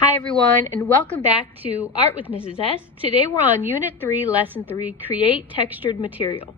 Hi everyone, and welcome back to Art with Mrs. S. Today we're on Unit 3, Lesson 3, Create Textured Material.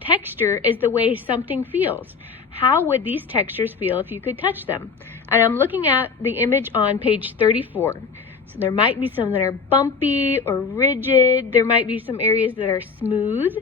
Texture is the way something feels. How would these textures feel if you could touch them? And I'm looking at the image on page 34. So there might be some that are bumpy or rigid. There might be some areas that are smooth.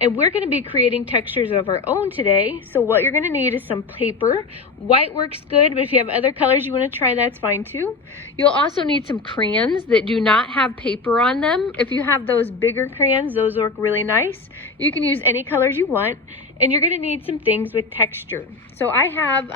And we're going to be creating textures of our own today. So what you're going to need is some paper. White works good, but if you have other colors you want to try, that's fine too. You'll also need some crayons that do not have paper on them. If you have those bigger crayons, those work really nice. You can use any colors you want. And you're going to need some things with texture. So I have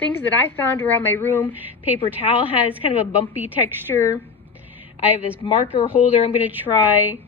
things that I found around my room. Paper towel has kind of a bumpy texture. I have this marker holder I'm going to try.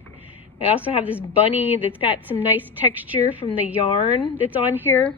I also have this bunny that's got some nice texture from the yarn that's on here.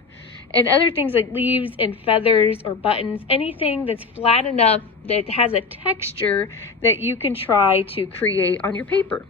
And other things like leaves and feathers or buttons, anything that's flat enough that has a texture that you can try to create on your paper.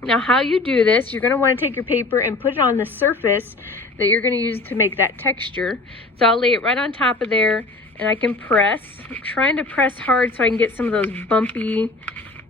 Now how you do this, you're going to want to take your paper and put it on the surface that you're going to use to make that texture. So I'll lay it right on top of there and I can press. I'm trying to press hard so I can get some of those bumpy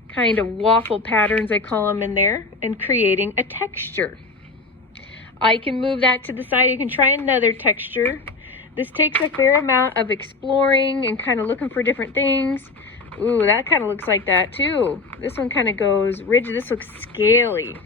kind of waffle patterns, I call them, in there, and creating a texture. I can move that to the side. You can try another texture. This takes a fair amount of exploring and kind of looking for different things. Ooh, that kind of looks like that too. This one kind of goes rigid. This looks scaly.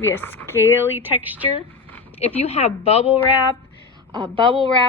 Be a scaly texture. If you have bubble wrap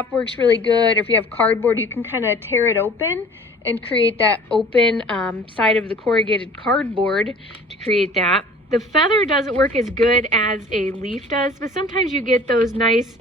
works really good. If you have cardboard, you can kind of tear it open and create that open side of the corrugated cardboard to create that. The feather doesn't work as good as a leaf does, but sometimes you get those nice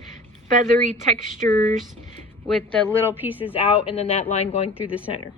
feathery textures with the little pieces out and then that line going through the center.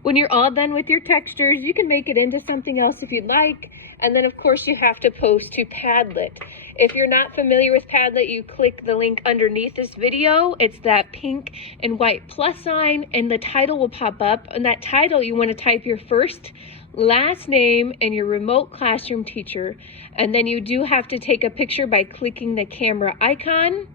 When you're all done with your textures, you can make it into something else if you'd like. And then of course you have to post to Padlet. If you're not familiar with Padlet, you click the link underneath this video. It's that pink and white plus sign and the title will pop up. And that title, you want to type your first, last name and your remote classroom teacher. And then you do have to take a picture by clicking the camera icon.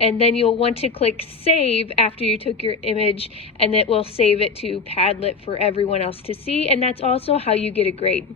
And then you'll want to click save after you took your image and it will save it to Padlet for everyone else to see. And that's also how you get a grade.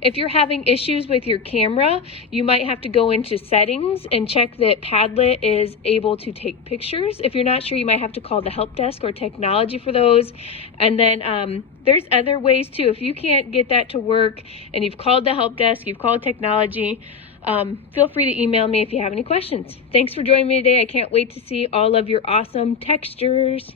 If you're having issues with your camera, you might have to go into settings and check that Padlet is able to take pictures. If you're not sure, you might have to call the help desk or technology for those. And then there's other ways too. If you can't get that to work and you've called the help desk, you've called technology, feel free to email me if you have any questions. Thanks for joining me today. I can't wait to see all of your awesome textures.